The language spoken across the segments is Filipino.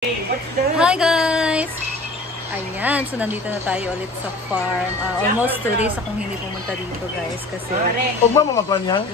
Hi guys! Ayan, so nandito na tayo ulit sa farm. Almost 2 days akong hindi pumunta dito guys kasi Huwag ba mamakwan yan?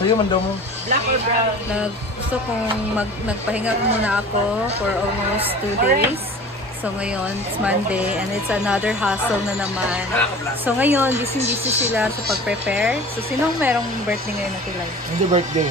sa'yo man daw mo. Black or brown? Gusto kong nagpahinga muna ako for almost 2 days. So ngayon, it's Monday and it's another hustle na naman. So ngayon, busy-busy sila sa pag-prepare. So sinong merong birthday ngayon na kilay? Hindi birthday.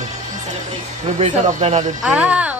Celebration of 900K.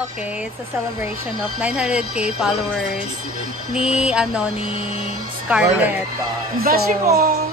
Okay. It's a celebration of 900K followers ni Scarlett. So,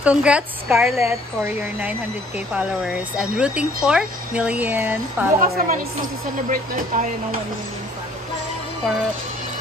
congrats Scarlett for your 900K followers and rooting for million followers. Bukas naman is mag-celebrate na tayo ng 1 million followers. For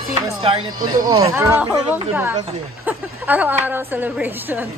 sino? Scarlett na. Oo, Araw-araw celebration.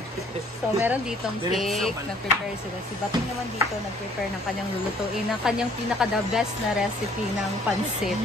So, meron ditong cake. Nag-prepare sila. Si Bating naman dito nag-prepare ng kanyang lulutuin, ng kanyang pinaka-the best na recipe ng pansit.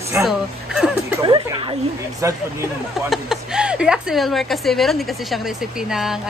So, react si Melmar kasi meron din kasi siyang recipe ng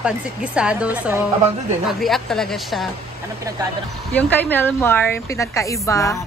pansit gisado. So, mag-react talaga siya. Anong pinagkada? Yung kay Melmar, yung pinagkaiba.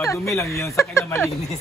Madumi lang yun, sa kanya malinis.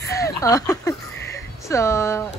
So,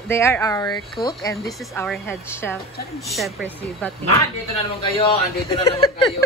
they are our cook and this is our head chef. Siyempre si Bating. Andito na naman kayo! Andito na naman kayo!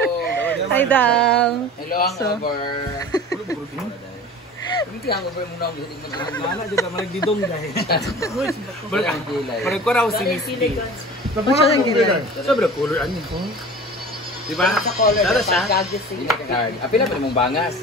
Hi, Dam! Hello, hangover! Hindi hangover muna ako. Hindi mo na Lala, dito naman nagdidong dahil. Parang ko raw sinispi. Ano siya lang dito? Sabi na color, ano yun? Diba? Sa color Lalo na siya? pagkagising. Apila pa namang bangas.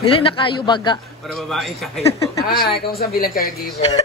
Dili na kayo baga. Para babae kaya. Hi! Kamusta bilang caregiver?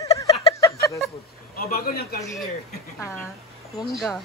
O, bago niyang career. Wongga.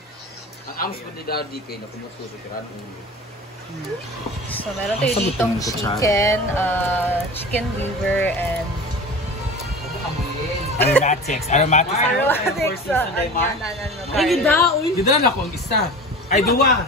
Ang arms mo ni Daddy kayo na kumusto sa tirado. So, meron tayo ditong chicken liver and Aromatics. aromatics. Ay, gida! Uy! Dito na ako ang isa. Ay, duwa.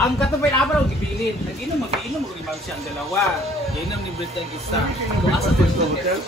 Ang katapay naman ako ibilin. Mag-inom ako rin siya ang dalawa. Inom ni Brita ang isa. Asa first hotel?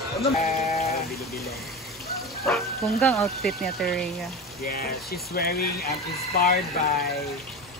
Wonggang outfit niya, Terea. Yeah, she's wearing inspired by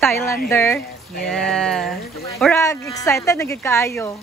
Thailander. Yeah. Urag, excited, nagkaayo.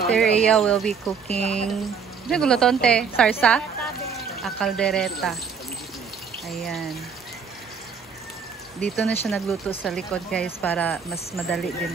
Ate Rhea will be cooking. Ano guluton, te? Sarsa? Caldereta. Ayan. Dito na siya nagluto sa likod, guys, para mas madali din.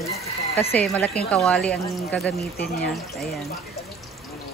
Kasi malaking kawali ang gagamitin niya. Ayan.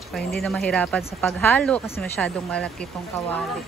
So, hindi na mahirapan sa paghalo kasi masyadong malaki tong kawali.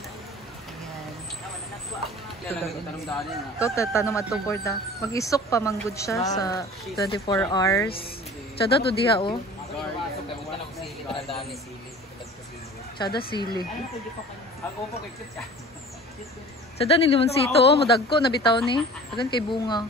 Ayan. Ito, tanong at board na. Mag-isok pa manggod siya sa 24 hours. Tsada to diha, oh. Tsada sili. Tsada ni limonsito, oh. Madagko, nabitaw ni. Tagan kay bunga.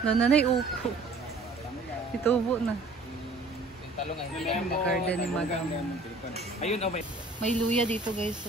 Nanay upo. Itubo na. Garden ni Madam. Ayun, oh, May luya dito, guys.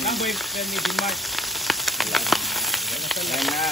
Ang boyfriend ni Dimart. Ayan na.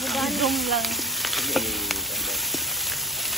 Magandong lang.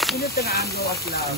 Pinot na ang gawas lang.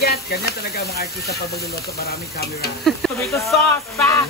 Yes! Ganyan talaga mga artista pa magluluto. Maraming camera. Tomato sauce pa!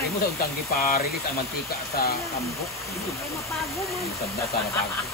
Hindi mo sa utanggi pa release ang mantika sa kambok. Ay, mapago mo. Mapago.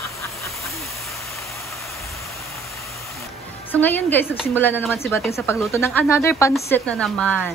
So ngayon, guys, nagsimula na naman si Bating sa pagluto ng another pansit na naman.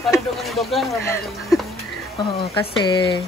Para dugang-dugang. Oo, kasi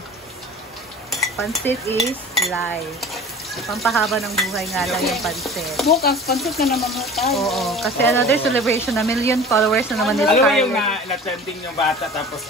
pansit is life. Pampahaba ng buhay nga lang yung pansit. Bukas, pansit na naman tayo. Oo, kasi another celebration na million followers na naman ni Alam mo yung Scarlett. na-trending yung bata tapos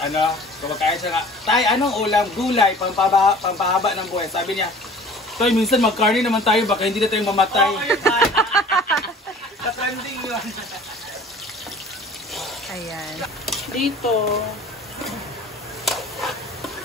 kumakain siya nga, Tay, anong ulam? Gulay, pampahaba ng buhay. Sabi niya, Tay, minsan mag-carne naman tayo, baka hindi na tayong mamatay. Na-trending yun. Ayan. Dito,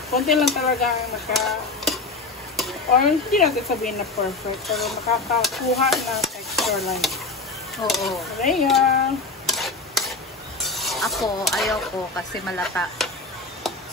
konti lang talaga ang or hindi natin sabihin na perfect, pero makakakuha ng texture lang. Oo. Kaya, Ako, ayaw ko kasi malata.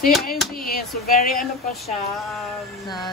Si Ivy is very ano pa siya,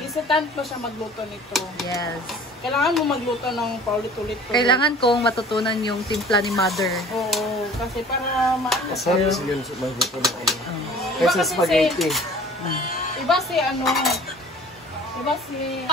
hesitant pa siya magluto nito. Yes. Kailangan mo magluto ng paulit-ulit. Kailangan kong matutunan yung timpla ni Mother. Oo, kasi para maano. Masarap sige sa magluto ng ano. Kaysa spaghetti. Iba si ano, iba si...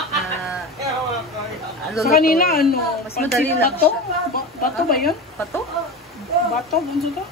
Luluto. Sa kanila ano, Mas madali lang bato? Bato ba yun? Pato? Bato, ganito to?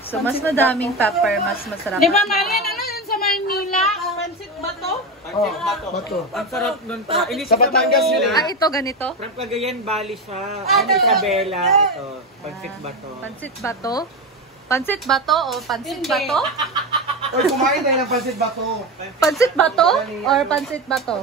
So, mas madaming pepper, mas masarap. Di ba, Marian, ano yun sa Manila? Pansit bato? Pansit bato. Bato. Ang sarap nun. Sa Batangas yun Ah, ito ganito? From Cagayan Valley siya. Isabela. Ito. Pansit bato. Pansit bato? Pansit bato o pansit Hindi. bato? Oy, kumain tayo ng pansit bato. Pansit bato or pansit bato?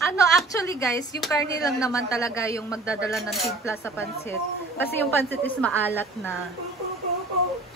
Ano, actually guys, yung karne lang naman talaga yung magdadala ng timpla sa pansit. Kasi yung pansit is maalat na.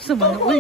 Sumano, uy.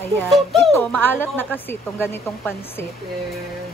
Ayan. Ito, maalat na kasi itong ganitong pansit. Ayan.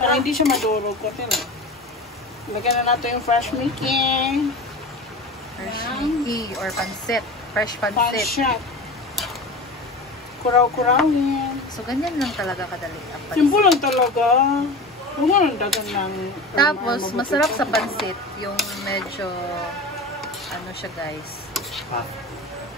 Para hindi siya madurog ko. Lagyan na natin yung fresh Mickey. Fresh Mickey or pansit. Fresh pansit. Panchat. Kuraw-kurawin. So, ganyan lang talaga kadali ang pansit. Simple lang talaga. Huwag mo lang dagan ng... Tapos, masarap sa pansit. Yung medyo, ano siya guys.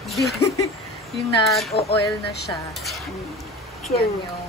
Hindi. Yung nag-o-oil na siya. Sure. Yan yung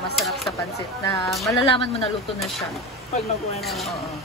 masarap sa pansit. Na malalaman mo na luto na siya. Pag nag-uwi na. Oo.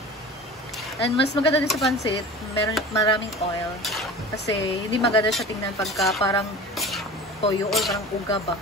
And mas maganda din sa pansit, meron maraming oil. Kasi hindi maganda siya tingnan pagka parang toyo or parang uga ba.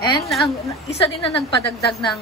And ang isa din na nagpadagdag ng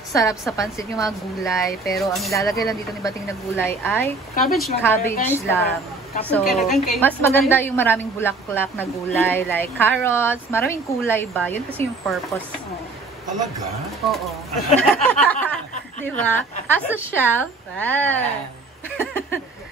sarap sa pansit yung mga gulay. Pero ang ilalagay lang dito ni Bating na gulay ay Cabbage lang. cabbage lang. So, mas maganda yung maraming bulaklak na gulay like carrots, maraming kulay ba? Yun kasi yung purpose. Talaga? Oo. Diba? As a chef,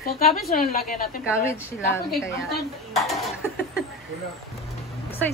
So, cabbage lang lagay natin. cabbage lang kaya. Isa.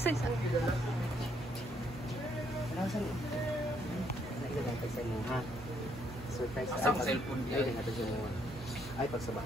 Sa cellphone niya. Ay, pagsaba.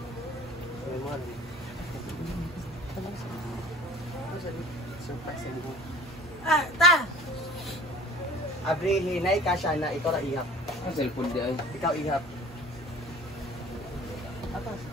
Abri, hinay ka siya na ikaw na ihap. Ang cellphone di ay. Ikaw ihap.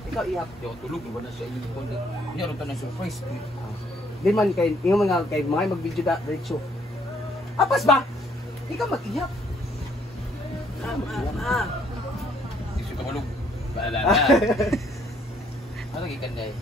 Ikaw ihap. Di ako tulog. Iba na siya. Hindi rin ito na surprise. Di man kay yung mga kay mga mag-video da diretso. Apas ba? Ikaw mag-ihap. Hindi siya kamalog. Baalala. Ano gikan na eh?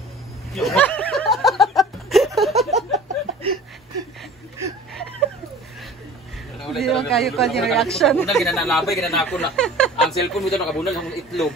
Hindi mo kayo ko yung reaction. Una ginanalabay, ginanako na. Ang cellphone mo ito nakabunal ng itlog.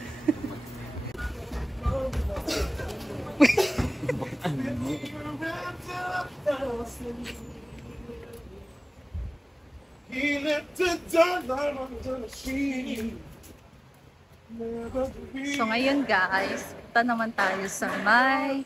So ngayon guys, punta naman tayo sa may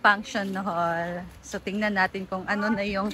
function hall. So tingnan natin kung ano na yung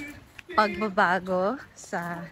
pagbabago sa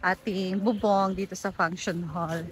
ating bubong dito sa function hall.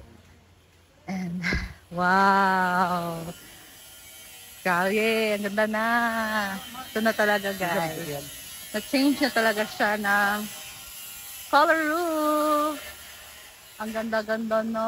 And wow! Grabe, ang ganda na. Ito na talaga guys. Nag-change na talaga siya ng color roof. Ang ganda-ganda na.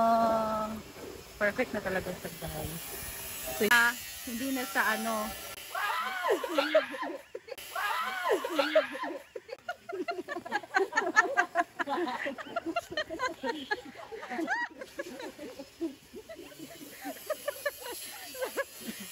Perfect na talaga siya guys. So, hindi na sa ano.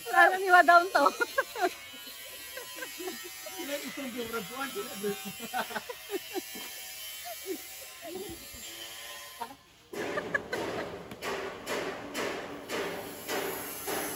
Karaniwa daw to.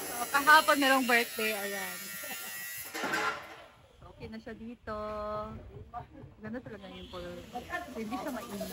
So, kahapon merong birthday, ayan. Okay na siya dito. Ganda talaga yung color. So, hindi siya mainit.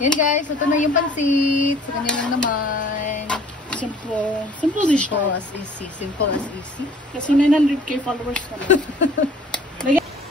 Yan guys, ito na yung pansit. So, ganyan lang naman. Simple. Simple dish Simple ko. as easy. Simple as easy. Kasi 900k followers naman.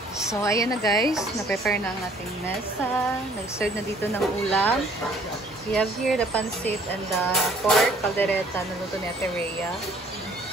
So, ayan na guys. Na-prepare na ang ating mesa. Nag-serve na dito ng ulam. We have here the pancit and the pork caldereta na luto ni Ate Rhea.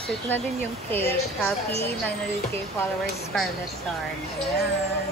So, ito na din yung cake. Happy 900K followers, Scarlett Star. Ayan.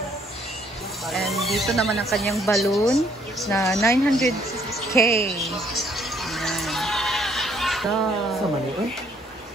And dito naman ang kanyang balloon na 900K. Ayan. So,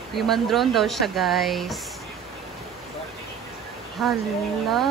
human drone daw siya, guys. Hala.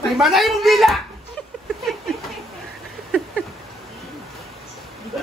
Prima na yung dila!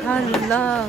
Hala.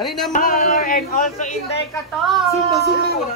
Ano naman? And also Inday ka to! Sumba yun.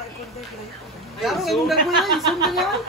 Ayaw, ganun na po yan. Sumba yan.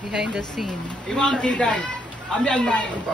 Behind the scene. Iwan ang kiday. Ambi ang 9.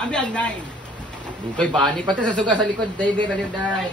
Ambi ang 9. Bukay bani pati sa suga sa likod, David, baliw dai.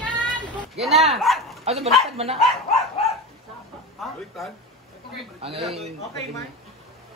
Yan na. Asa baliktad man na. Baliktad? Ang ayun. Okay, man.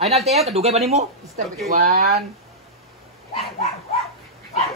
Ay nagtayo kadugay ba nimo? Step Okay. 1.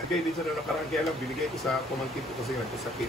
Okay, di siya na nakaraan kaya lang binigay ko sa pamangkin ko kasi nagkasakit.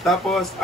Tapos,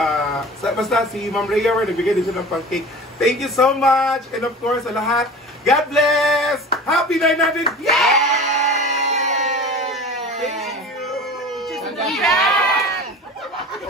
basta si Ma'am Rhea nagbigay din siya ng pancake. Thank you so much! And of course, sa lahat, God bless! Happy 900! Yay! Thank you!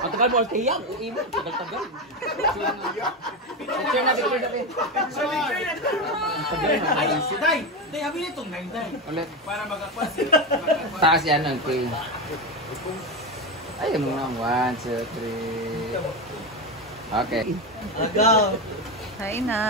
Ang tagal mo alteya, uimo tagal-tagal. Picture na picture. Ay, si Day. Day, habi nitong 9 Day. Ulit. Para magakwas sila. Taas yan ang kay. Ay, mo na 1 2 3. Okay. Hi na.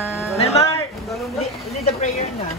Lead the prayer na.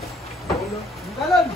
Galon!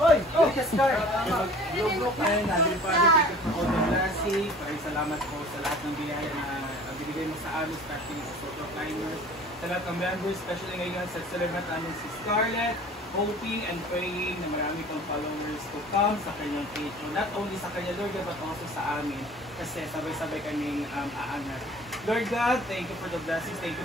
Oy! Oh! Log-log na yun. Nandun pa rin ticket na Auto Blessing. Maraming salamat po sa lahat ng biyaya na binigay mo sa amin, especially sa Soto Climbers. Sa lahat ng members, especially ngayon sa celebrate namin si Scarlett, hoping and praying na marami pang followers to come sa kanyang page. Not only sa kanya, Lord God, but also sa amin. Kasi sabay-sabay kaming aangat. Lord God, thank you for the blessings. Thank you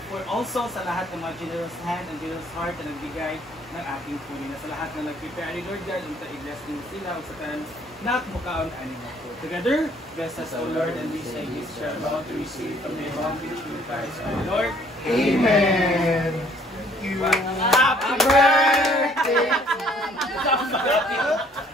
for also sa lahat ng mga generous hand and generous heart na nagbigay ng ating punin. Sa lahat na nag-prepare ni Lord God, unta i-bless din sila sa times na mukaon ani mo po. Together, bless us, O Lord, and we say this shall about to receive from the bounty through Christ our Lord. Amen! Thank you! Happy birthday!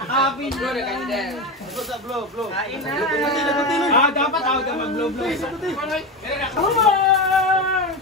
Happy birthday candle. Blow. Dapat ako ka mag-blow. Come on!